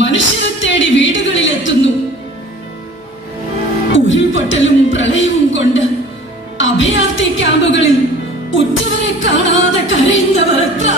മനുഷ്യരെ തേടി വീടുകളിലെത്തുന്നു. ഉരുൾപൊട്ടലും പ്രളയവും കൊണ്ട് അഭയാർത്ഥി ക്യാമ്പുകളിൽ ഉറ്റവരെ കാണാതെ കരയുന്നവർ എത്ര.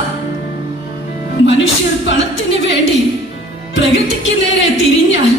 മനുഷ്യർ പണത്തിന് വേണ്ടി പ്രകൃതിക്ക് നേരെ തിരിഞ്ഞാൽ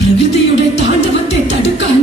പ്രകൃതിയുടെ താണ്ഡവത്തെ തടുക്കാൻ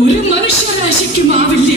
ഒരു മനുഷ്യരാശിക്കുമാവില്ല.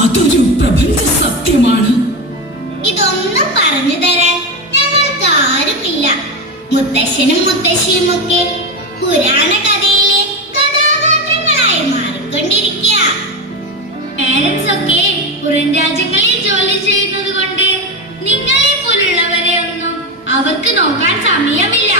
അതൊരു പ്രപഞ്ച സത്യമാണ്. ഇതൊന്നും പറഞ്ഞു തരാൻ ഞങ്ങൾക്ക് ആരുമില്ല. മുത്തശ്ശനും മുത്തശ്ശിയും ഒക്കെ പുരാണ കഥയിലെ കഥാപാത്രങ്ങളായി മാറിക്കൊണ്ടിരിക്കുക. പാരന്റ്സ് ഒക്കെ പുറം രാജ്യങ്ങളിൽ ജോലി ചെയ്യുന്നത് കൊണ്ട് നിങ്ങളെ പോലുള്ളവരെ ഒന്നും അവർക്ക് നോക്കാൻ സമയമില്ല.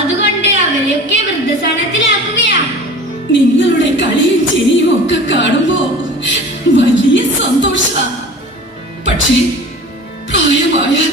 അതുകൊണ്ട് അവരെയൊക്കെ വൃദ്ധസദനത്തിലാക്കുകയാ. നിങ്ങളുടെ കളിയും ചിരിയും ഒക്കെ കാണുമ്പോ വലിയ സന്തോഷ. പക്ഷേ പ്രായമായാൽ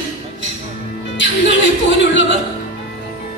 ഞങ്ങളെ പോലുള്ളവർ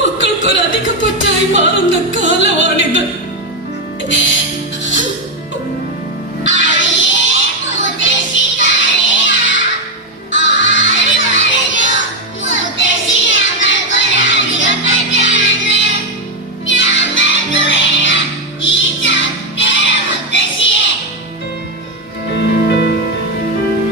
മക്കൾക്കൊരധിക പറ്റായി മാറുന്ന കാലമാണിത്.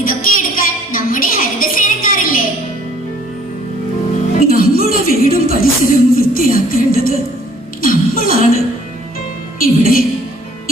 ഇതൊക്കെ എടുക്കാൻ നമ്മുടെ ഹരിതസേനക്കാരില്ലേ? നമ്മുടെ വീടും പരിസരവും വൃത്തിയാക്കേണ്ടത് നമ്മളാണ്. ഇവിടെ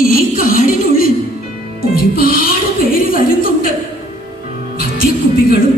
ഈ കാടിനുള്ളിൽ ഒരുപാട് പേര് വരുന്നുണ്ട്. മദ്യക്കുപ്പികളും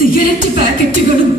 സിഗരറ്റ് പാക്കറ്റുകളും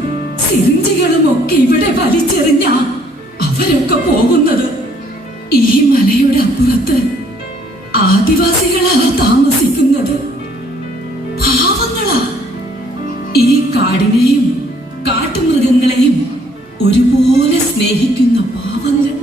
സിറിഞ്ചുകളും ഒക്കെ ഇവിടെ വലിച്ചെറിഞ്ഞ അവരൊക്കെ പോകുന്നത്. ഈ മലയുടെ അപ്പുറത്ത് ആദിവാസികളാ താമസിക്കുന്നത്. പാവങ്ങളാ. ഈ കാടിനെയും കാട്ടുമൃഗങ്ങളെയും ഒരുപോലെ സ്നേഹിക്കുന്ന പാവങ്ങൾ.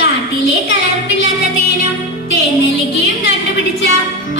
കാട്ടിലെ കലർപ്പില്ലാത്ത തേനും തേനെല്ലിക്കയും കണ്ടുപിടിച്ച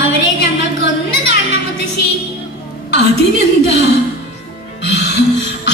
അവരെ ഞങ്ങൾക്കൊന്ന് കാണണം മുത്തശ്ശി. അതിനെന്താ,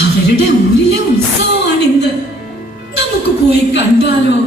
അവരുടെ ഊരിലെ ഉത്സവമാണിന്ന്. നമുക്ക് പോയി കണ്ടാലോ?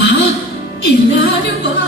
വാ, എല്ലാരും വാ.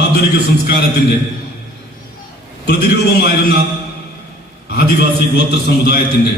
ആധുനിക സംസ്കാരത്തിന്റെ പ്രതിരൂപമായിരുന്ന ആദിവാസി ഗോത്ര സമുദായത്തിന്റെ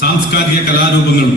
സാംസ്കാരിക കലാരൂപങ്ങളും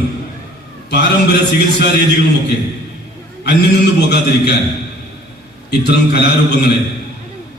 പാരമ്പര്യ ചികിത്സാ രീതികളുമൊക്കെ അന്യം നിന്ന് പോകാതിരിക്കാൻ ഇത്തരം കലാരൂപങ്ങളെ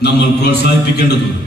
നമ്മൾ പ്രോത്സാഹിപ്പിക്കേണ്ടതുണ്ട്.